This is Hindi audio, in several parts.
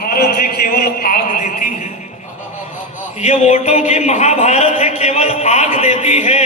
भारत है केवल आग देती है। ये वोटों की महाभारत है केवल आग देती है।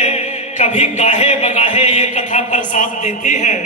कभी गाहे बगाहे ये कथा प्रसाद देती है।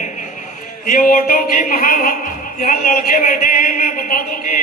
ये वोटों की महाभारत। यहाँ लड़के बैठे हैं, मैं बता दूं कि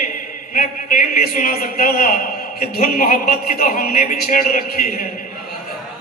मैं प्रेम भी सुना सकता था कि धुन मोहब्बत की तो हमने भी छेड़ रखी है।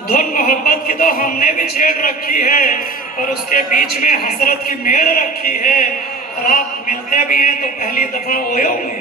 धुन मोहब्बत की तो हमने भी छेड़ रखी है, और उसके बीच में हसरत की मेड़ रखी है। और आप मिलते भी हैं तो पहली दफा ओयो में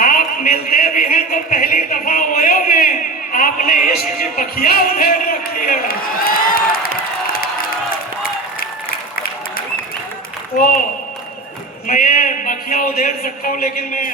आप मिलते भी हैं तो पहली दफा ओयो में आपने इश्क की बखिया उधेड़ रखी है। तो मैं ये बखिया उधेड़ सकता हूँ, लेकिन मैं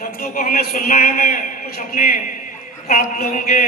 दद्दू को हमें सुनना है। मैं कुछ अपने आप लोगों के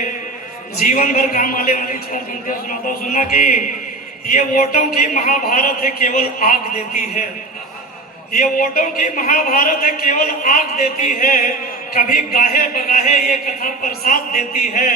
जीवन भर काम आने वाली छह सुनाता हूँ। सुनना कि ये वोटों की महाभारत है केवल आग देती है। ये वोटों की महाभारत है केवल आग देती है। कभी गाहे बगाहे ये कथा प्रसाद देती है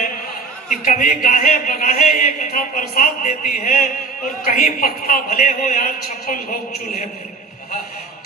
कि कभी गाहे बगाहे ये कथा प्रसाद देती है। और कहीं पकता भले हो यार 56 भोग चूल्हे पर,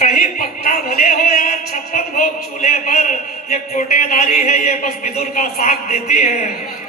कहीं पकता भले हो यार 56 भोग चूल्हे पर। ये कोटेदारी है ये बस बिदुर का साग देती है।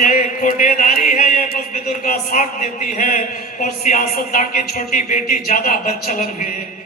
ये कोटेदारी है ये बस बिदुर का साग देती है। और सियासतदान की छोटी बेटी ज्यादा बदचलन है।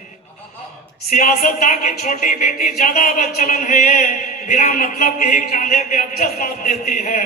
सियासतदान की छोटी बेटी ज्यादा बदचलन है। ये बिना मतलब के ही कांधे पे अबजस लाद देती है।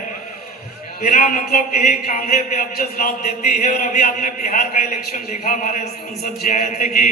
बिना मतलब के ही कांधे पे अबजस लाद देती है। और अभी आपने बिहार का इलेक्शन देखा, हमारे सांसद जी आए थे कि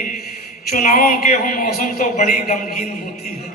चुनावों के हो मौसम तो बड़ी गमगीन होती है।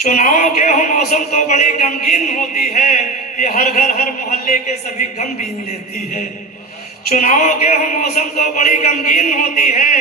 चुनावों के हो मौसम तो बड़ी गमगीन होती है। ये हर घर हर मोहल्ले के सभी गम बीन लेती है। चुनावों के हो मौसम तो बड़ी गमगीन होती है।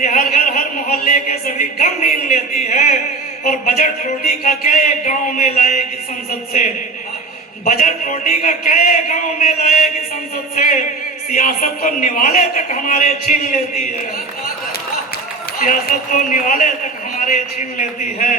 ये हर घर हर मोहल्ले के सभी गम बीन लेती है। और बजट रोटी का क्या एक गांव में लाएगी संसद से। बजट रोटी का क्या एक गांव में लाएगी संसद से। सियासत तो निवाले तक हमारे छीन लेती है। सियासत तो निवाले तक हमारे छीन लेती है।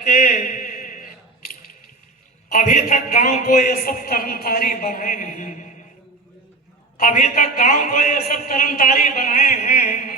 कि अभी तक गांव को ये सब तरनतारी बनाए हैं। अभी तक गांव को ये सब तरनतारी बनाए हैं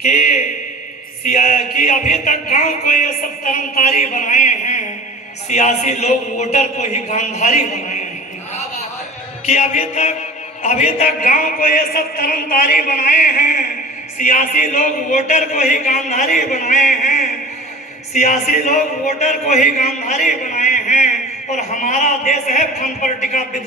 कि अभी तक गांव को ये सब तरनतारी बनाए हैं। सियासी लोग वोटर को ही गांधारी बनाए हैं। कि अभी तक गांव को ये सब तरनतारी बनाए हैं। सियासी लोग वोटर को ही गांधारी बनाए हैं। सियासी लोग वोटर को ही गांधारी बनाए हैं। और हमारा देश है फन पर टिका विध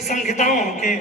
संहिताओं के।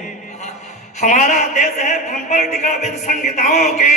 हमारा देश है फन पर टिका विध संहिताओं के।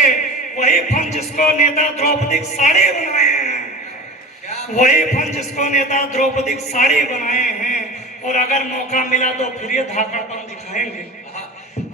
वही फन जिसको नेता द्रौपदी साड़ी बनाए हैं। वही फन जिसको नेता द्रौपदी साड़ी बनाए हैं। और अगर मौका मिला तो फिर ये धाकड़पन दिखाएंगे।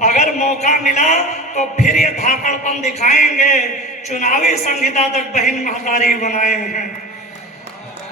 अगर मौका मिला तो फिर ये धाकड़पन दिखाएंगे। चुनावी संहिता तक बहन महतारी बनाए हैं।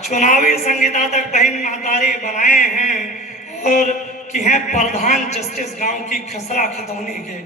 चुनावी संहिता तक बहन महतारी बनाए हैं। और कि है प्रधान जस्टिस गांव की खसरा खतौनी के।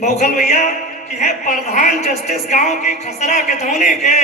बौखल भैया कि है प्रधान जस्टिस गांव की खसरा खतौनी के।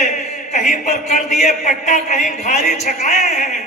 कहीं पर कर दिए पट्टा कहीं घारी छकाए हैं।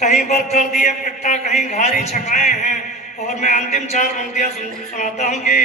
कहीं पर कर दिए पट्टा कहीं घारी छकाए हैं। और मैं अंतिम 4 पंक्तियां सुनाता हूं कि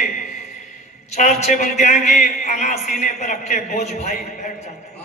4-6 पंक्तियां की अना सीने पर रख के बोझ भाई बैठ जाती है।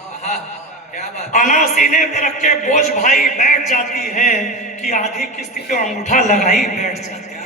अना सीने पर रख के बोझ भाई बैठ जाती है। कि आधी किस्त को अंगूठा लगाई बैठ जाती है।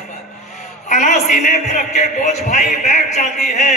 अना सीने पर रख के बोझ भाई बैठ जाती है।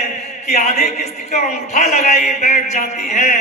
कि आधी किस्त को अंगूठा लगाई बैठ जाती है।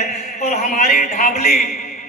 और हमारी ढाबली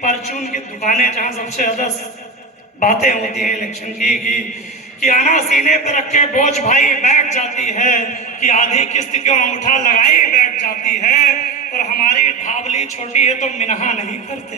परचून की दुकानें जहां सबसे ज्यादा बातें होती हैं इलेक्शन की कि आना सीने पर रख के बोझ भाई बैठ जाती है। कि आधी किस्त क्यों अंगूठा लगाई बैठ जाती है। और हमारी ढाबली छोटी है तो मिनहा नहीं करते।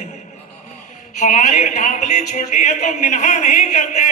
हमारी ढाबली छोटी है तो मिनहा नहीं करते।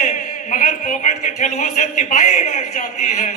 मगर फोकट के ठेलुओं से तिपाही बैठ जाती है।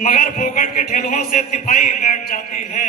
मगर फोकट के ठेलुओं से तिपाही बैठ जाती है।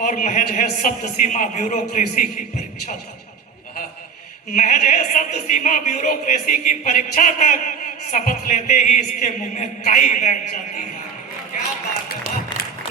और महज है शब्द सीमा ब्यूरोक्रेसी की परीक्षा तक। महज है शब्द सीमा ब्यूरोक्रेसी की परीक्षा तक। शपथ लेते ही इसके मुंह में काई बैठ जाती है।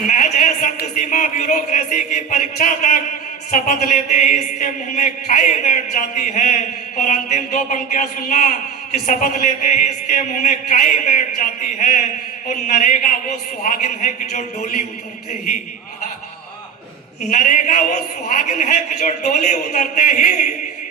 महज है शब्द सीमा ब्यूरोक्रेसी की परीक्षा तक। शपथ लेते ही इसके मुंह में काई बैठ जाती है। और अंतिम 2 पंक्तियां सुनना कि शपथ लेते ही इसके मुंह में काई बैठ जाती है। और नरेगा वो सुहागिन है कि जो डोली उतरते ही, नरेगा वो सुहागिन है कि जो डोली उतरते ही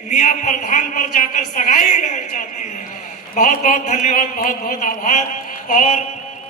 मियां प्रधान पर जाकर सगाई बैठ जाती है। बहुत बहुत धन्यवाद, बहुत बहुत आभार। और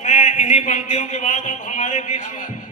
मैं इन्हीं पंक्तियों के बाद अब हमारे बीच में